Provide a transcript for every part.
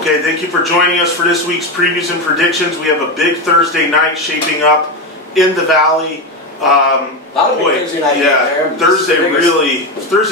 Okay, thank you for joining us for this week's previews and predictions. We have a big Thursday night shaping up in the Valley. A lot of big Thursday night. Yeah, Thursday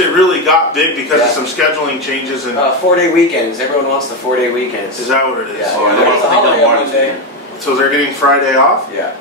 really got big because of some scheduling changes and 4-day weekends. Everyone wants the 4-day weekends. Is that what it is? Yeah. There's a holiday on Monday. So they're getting Friday off? Yeah.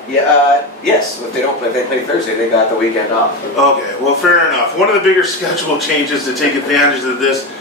Yes. If they play Thursday, they got the weekend off. Okay. Well, fair enough. One of the bigger schedule changes to take advantage of this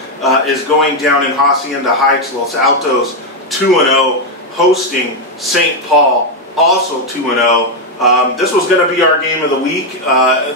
is going down in Hacienda Heights. Los Altos 2-0, hosting St. Paul, also 2-0. This was going to be our game of the week.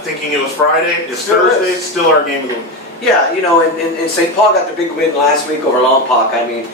Thinking it was Friday. It's Thursday. It's still our game of the week. Yeah, you know, and St. Paul got the big win last week over Lompoc. I mean,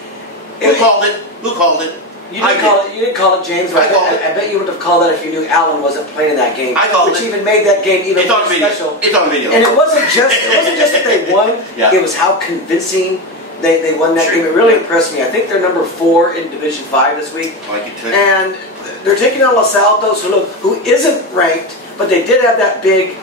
who called it? Who called it? You didn't call it, James. But I bet you would have called that if you knew Allen wasn't playing in that game. I called which it. even made that game even more special. It's on video. And it wasn't just that they won. Yeah. It was how convincing they won that game. It really impressed me. I think they're number 4 in Division 5 this week. And they're taking on Los Altos, who isn't ranked, but they did have that big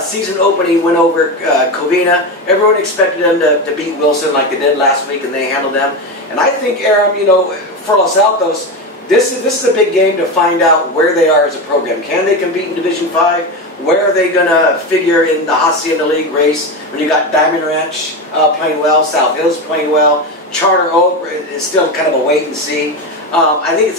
season opening win over Covina. Everyone expected them to beat Wilson like they did last week, and they handled them. And I think, Aram, you know, for Los Altos, this is a big game to find out where they are as a program. Can they compete in Division 5? Where are they going to figure in the Hacienda League race when you got Diamond Ranch playing well, South Hills playing well, Charter Oak is still kind of a wait and see. I think it's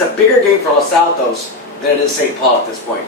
a bigger game for Los Altos than it is St. Paul at this point.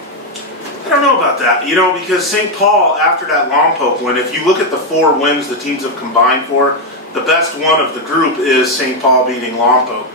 I don't know about that, you know, because St. Paul, after that Lompoc win, if you look at the 4 wins the teams have combined for, the best one of the group is St. Paul beating Lompoc.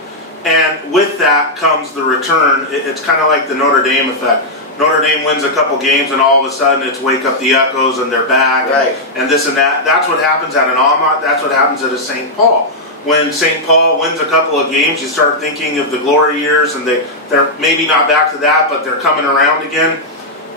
And with that comes the return. It's kind of like the Notre Dame effect. Notre Dame wins a couple games and all of a sudden it's wake up the echoes and they're back and this and that. That's what happens at an Almont. That's what happens at a St. Paul. When St. Paul wins a couple of games, you start thinking of the glory years and they're maybe not back to that, but they're coming around again.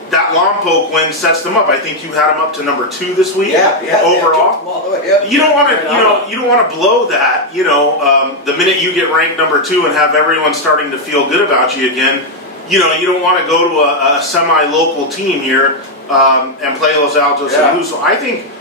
That Lompoc win sets them up. I think you had them up to number 2 this week. Overall, you don't want to, you don't want to blow that. You know, the minute you get ranked number 2 and have everyone starting to feel good about you again, you know, you don't want to go to a semi-local team here and play Los Altos and lose. So I think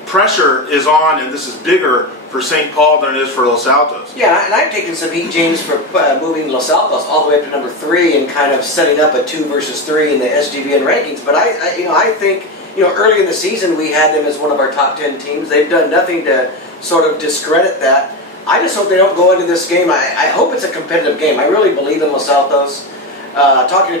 pressure is on, and this is bigger for St. Paul than it is for Los Altos. Yeah, and I've taken some heat, James, for moving Los Altos all the way up to number 3 and kind of setting up a 2 versus 3 in the SGVN rankings. But I think, you know, early in the season we had them as one of our top 10 teams. They've done nothing to sort of discredit that. I just hope they don't go into this game. I hope it's a competitive game. I really believe in Los Altos. Talking to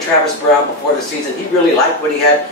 Travis Brown before the season, he really liked what he had.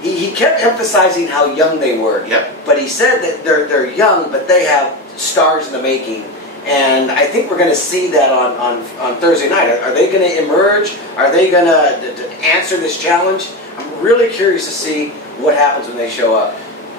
He kept emphasizing how young they were. Yep. But he said that they're young, but they have stars in the making. And I think we're going to see that on Thursday night. Are they going to emerge? Are they going to answer this challenge? I'm really curious to see what happens when they show up.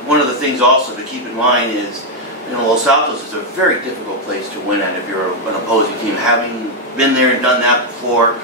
One of the things also to keep in mind is, you know, Los Altos is a very difficult place to win at if you're an opposing team. Having been there and done that before,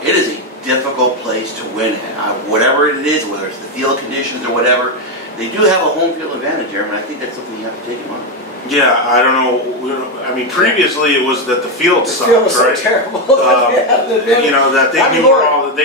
it is a difficult place to win at. Whatever it is, whether it's the field conditions or whatever, they do have a home field advantage here, and I think that's something you have to take in mind. Yeah, I don't know. I mean, previously it was that the field sucked, field was right? So terrible. You know, that they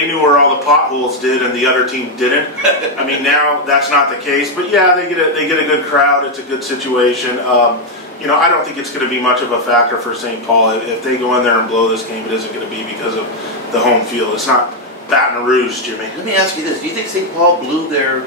knew where all the potholes did, and the other team didn't. I mean, now that's not the case. But yeah, they get a good crowd. It's a good situation. You know, I don't think it's going to be much of a factor for St. Paul. If they go in there and blow this game, it isn't going to be because of the home field. It's not Baton Rouge, Jimmy. Let me ask you this: do you think St. Paul blew their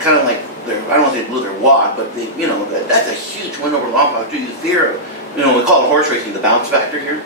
kind of like I don't want to say blew their wad, but you know, that's a huge win over Lompoc. Do you fear, you know, we call it horse racing, the bounce factor here?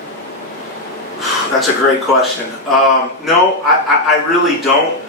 That's a great question. No, I really don't.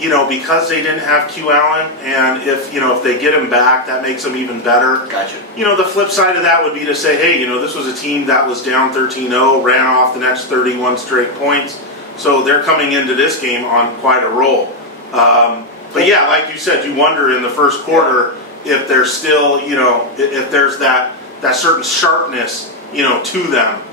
You know, because they didn't have Q Allen, and if they get him back, that makes them even better. Gotcha. You know, the flip side of that would be to say, hey, you know, this was a team that was down 13-0, ran off the next 31 straight points, so they're coming into this game on quite a roll. But yeah, like you said, you wonder in the first quarter if there's still, you know, if there's that certain sharpness, you know, to them.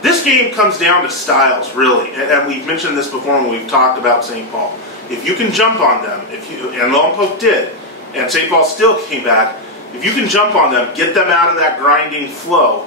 This game comes down to styles, really, and we've mentioned this before when we've talked about St. Paul. If you can jump on them, and Lompoc did, and St. Paul still came back, if you can jump on them, get them out of that grinding flow,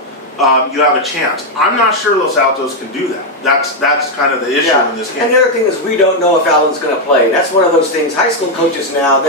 you have a chance. I'm not sure Los Altos can do that. That's kind of the issue in this game. And the other thing is we don't know if Allen's going to play. That's one of those things. High school coaches now,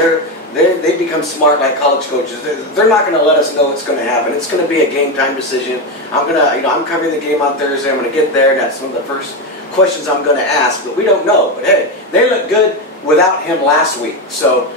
They become smart like college coaches. They're not going to let us know what's going to happen. It's going to be a game time decision. I'm covering the game on Thursday. I'm going to get there. That's one of the first questions I'm going to ask. But we don't know. But hey, they look good without him last week. So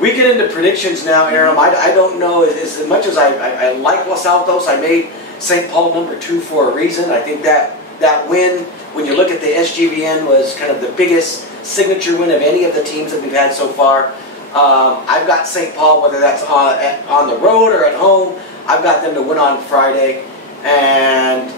we get into predictions now, Aaron. I don't know as much as I like Los Altos. I made St. Paul number 2 for a reason. I think that win, when you look at the SGVN, was kind of the biggest signature win of any of the teams that we've had so far. I've got St. Paul, whether that's on the road or at home. I've got them to win on Friday, and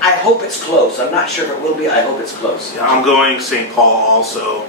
I hope it's close. I'm not sure if it will be. I hope it's close. Yeah, I'm going St. Paul also.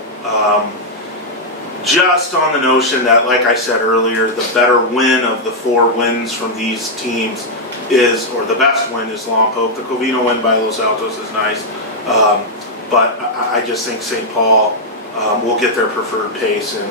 Just on the notion that, like I said earlier, the better win of the 4 wins from these teams is, or the best win is Lompoc. The Covina win by Los Altos is nice, but I just think St. Paul will get their preferred pace and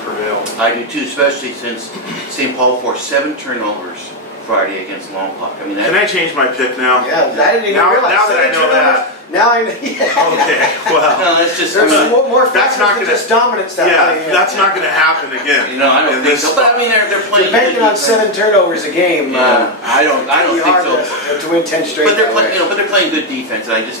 prevail. I do too, especially since St. Paul forced 7 turnovers Friday against Lompoc. I mean, can I change my pick now? Yeah, I didn't even realize. Now that I know that. Now I yeah. Okay, well, no, that's just. There's more that's not going to just dominance. That's not going to happen again. I don't think so. But I mean, they're playing. Banking on 7 turnovers a game. Yeah, I don't think so. To win 10 straight. But they're playing, but they're playing good defense, and I just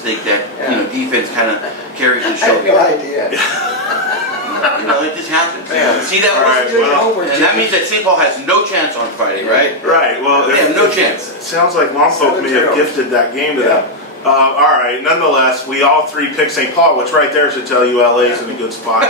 think that defense kind of carries the show. I have no idea. It just happens. Yeah. See that? Right, well, and that means that St. Paul has no chance on Friday, right? Right. Well, they have no chance. It sounds like Lompoc may have gifted that game to them. All right. Nonetheless, we all 3 picked St. Paul, which right there should tell you LA's in a good spot.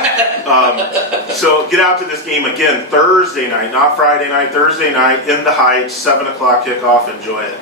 So get out to this game again Thursday night, not Friday night. Thursday night in the Heights, 7 o'clock kickoff. Enjoy it.